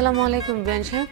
আসসালামু আলাইকুম বিয়ান সাহেব।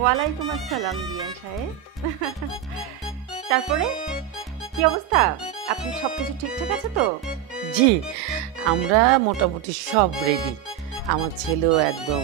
ওয়ালাইকুম আসসালাম বিয়ান সাহেব। তারপরে কি অবস্থা? আপনি সবকিছু ঠিকঠাক আছে তো? জি, আমরা মোটামুটি সব রেডি। আমার ছেলেও একদম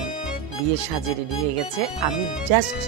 বিয়ে সাজে রেডি হয়ে গেছে। আমি জাস্ট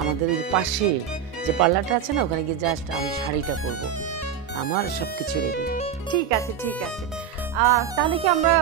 আমাদের ওই পাশে যে পার্লারটা আছে না, ওখানে গিয়ে জাস্ট আমি শাড়িটা পরবো। আমার সব কিছু রেডি। ঠিক আছে ঠিক আছে। তাহলে কি আমরা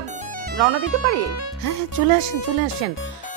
রওনা দিতে পারি? হ্যাঁ হ্যাঁ, চলে আসেন চলে আসেন,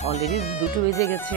অলরেডি 2টো বেজে গেছে।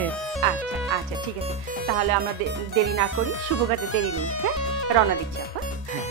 আচ্ছা আচ্ছা ঠিক আছে, তাহলে আমরা দেরি না করি, শুভ কাজে দেরি নেই। হ্যাঁ, রওনা দিচ্ছি আপা। হ্যাঁ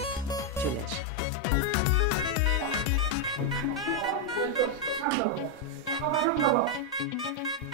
চলে আসেন।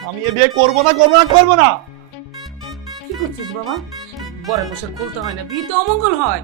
আমি এ বিয়ে করবো না করবো না করবো না। কি করছিস বাবা? বড় বসে খুলতে হয় না, বিয়ে তো অমঙ্গল হয়।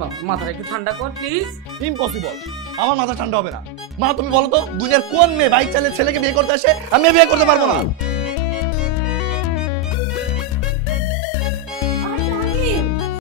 বাবা মাথাটা একটু ঠান্ডা কর প্লিজ। ইম্পসিবল, আমার মাথা ঠান্ডা হবে না। মা তুমি বলো তো, দুনিয়ার কোন মেয়ে বাইক চালিয়ে ছেলেকে বিয়ে করতে আসে? আমি বিয়ে করতে পারবো না।